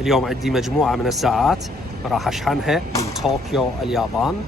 اليوم عندي مجموعة من الساعات راح أشحنها من طوكيو اليابان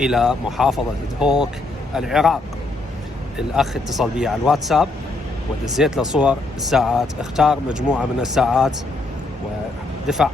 إلى محافظة دهوك العراق. الأخ اتصل بي على الواتساب ودزيت له صور الساعات، اختار مجموعة من الساعات ودفع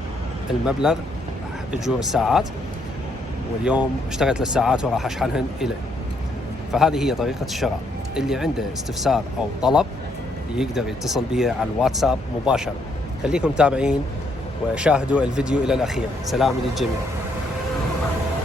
المبلغ أجور الساعات، واليوم اشتريت للساعات وراح أشحنهن إليه. فهذه هي طريقة الشراء. اللي عنده استفسار أو طلب يقدر يتصل بي على الواتساب مباشرة. خليكم متابعين وشاهدوا الفيديو إلى الأخير. سلام للجميع.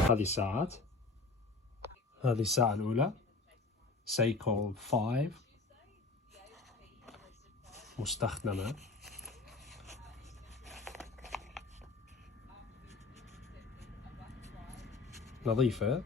هذه الساعات، هذه الساعة الأولى سيكو 5 مستخدمة، نظيفة،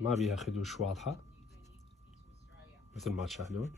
ما بيها خدوش واضحة مثل ما تشاهدون.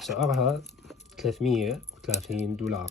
سعرها $330.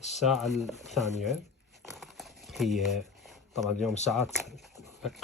الساعة الثانية هي طبعا اليوم الساعات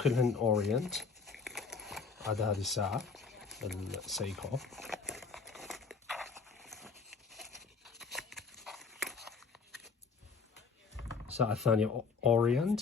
كلهن أورينت عدا هذه الساعة السيكو. الساعة الثانية أورينت،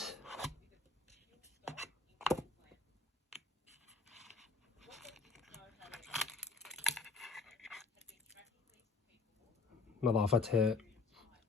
نظافتها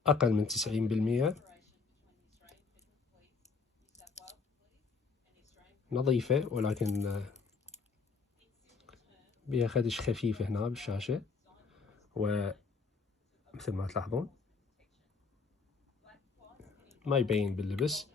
أقل من 90%، نظيفة ولكن بها خدش خفيفة هنا بالشاشة، ومثل ما تلاحظون ما يبين باللبس.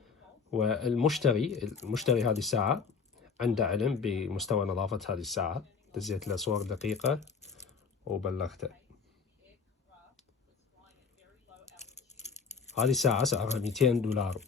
والمشتري هذه الساعة عنده علم بمستوى نظافة هذه الساعة، دزيت له صور دقيقة وبلغته. هذه الساعة سعرها $200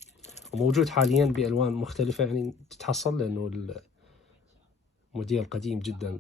وموجود حاليا بألوان مختلفة، يعني تتحصل لأنه الموديل قديم جدا.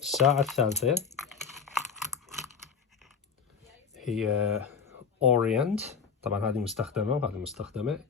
الساعة الثالثة هي أورينت، طبعا هذه مستخدمة وهذه مستخدمة.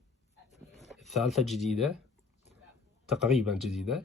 الثالثة جديدة، تقريبا جديدة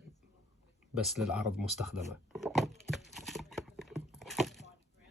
بس للعرض مستخدمة.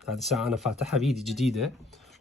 هذه الساعة أنا فاتحها بيدي جديدة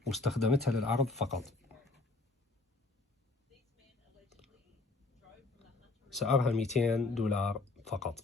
واستخدمتها للعرض فقط. سعرها $200 فقط.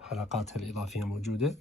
حلقاتها الإضافية موجودة،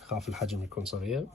خاف الحجم يكون صغير.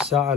الساعة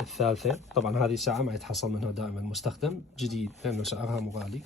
الثالثة طبعا هذه الساعة ما يتحصل منها دائما مستخدم جديد لأنه سعرها مغالي.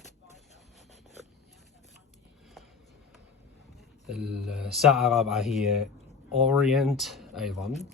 الساعة الرابعة هي أورينت أيضا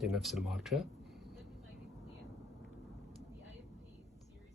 لنفس الماركة.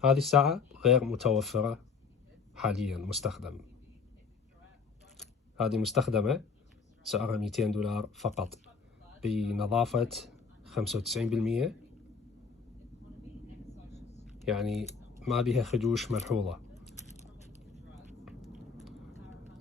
هذه الساعة غير متوفرة حاليا مستخدم. هذه مستخدمة سعرها $200 فقط بنظافة 95%، يعني ما بها خدوش ملحوظة.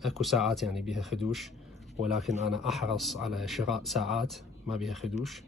اكو ساعات يعني بها خدوش، ولكن انا احرص على شراء ساعات ما بها خدوش.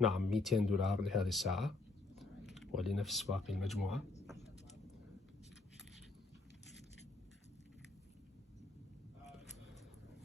نعم $200 لهذه الساعة ولنفس باقي المجموعة.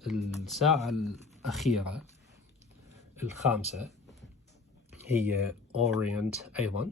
الساعة الأخيرة الخامسة هي أورينت أيضا،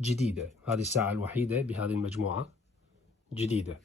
جديدة. هذه الساعة الوحيدة بهذه المجموعة جديدة،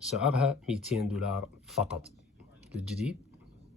سعرها $200 فقط للجديد،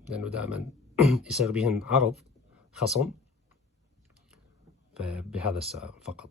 لأنه دائما يصير بهن عرض خصم، بهذا السعر فقط.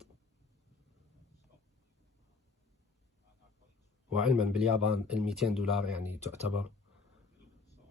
وعلما باليابان $200 يعني تعتبر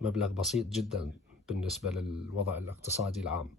مبلغ بسيط جدا بالنسبة للوضع الاقتصادي العام.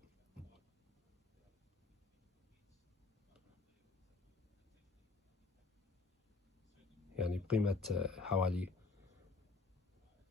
يعني بقيمة حوالي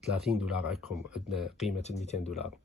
$30 عندكم، عندنا قيمة $200،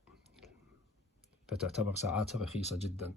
فتعتبر ساعات رخيصة جدا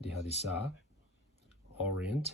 لهذه الساعة. أورينت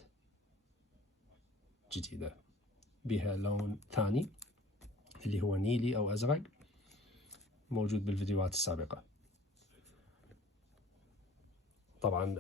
جديدة بها لون ثاني اللي هو نيلي أو أزرق، موجود بالفيديوهات السابقة. طبعا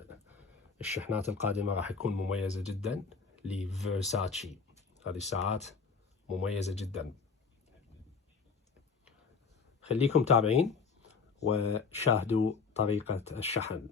الشحنات القادمة راح تكون مميزة جدا لفيرساتشي. هذه الساعات مميزة جدا. خليكم تابعين وشاهدوا طريقة الشحن.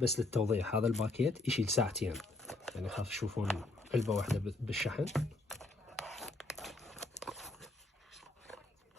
بس للتوضيح، هذا الباكيت يشيل ساعتين، يعني خاف تشوفون علبة واحدة بالشحن.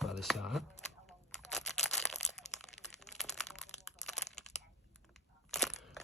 هذه الساعة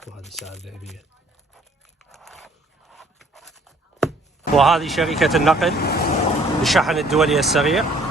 وهذه الساعة الذهبية. وهذه شركة النقل للشحن الدولي السريع.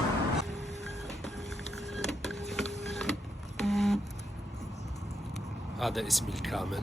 هذا اسمي الكامل،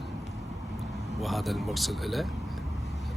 وهذا المرسل له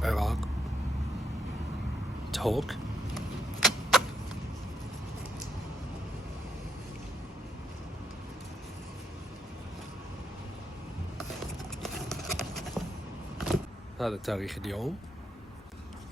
عراق تهوك. هذا تاريخ اليوم،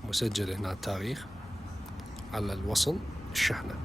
مسجل هنا التاريخ على الوصل الشحنة.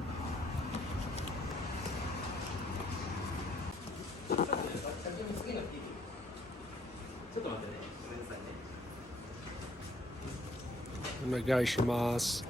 Onegaishimasu.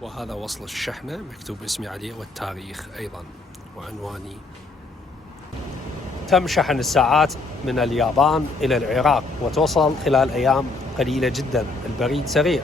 وهذا وصل الشحنة مكتوب اسمي عليه والتاريخ أيضا وعنواني. تم شحن الساعات من اليابان إلى العراق وتوصل خلال أيام قليلة جدا. البريد سريع،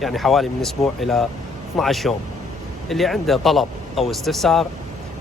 يعني حوالي من أسبوع إلى 12 يوم. اللي عنده طلب أو استفسار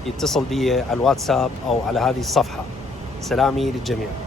يتصل بي على الواتساب أو على هذه الصفحة. سلامي للجميع.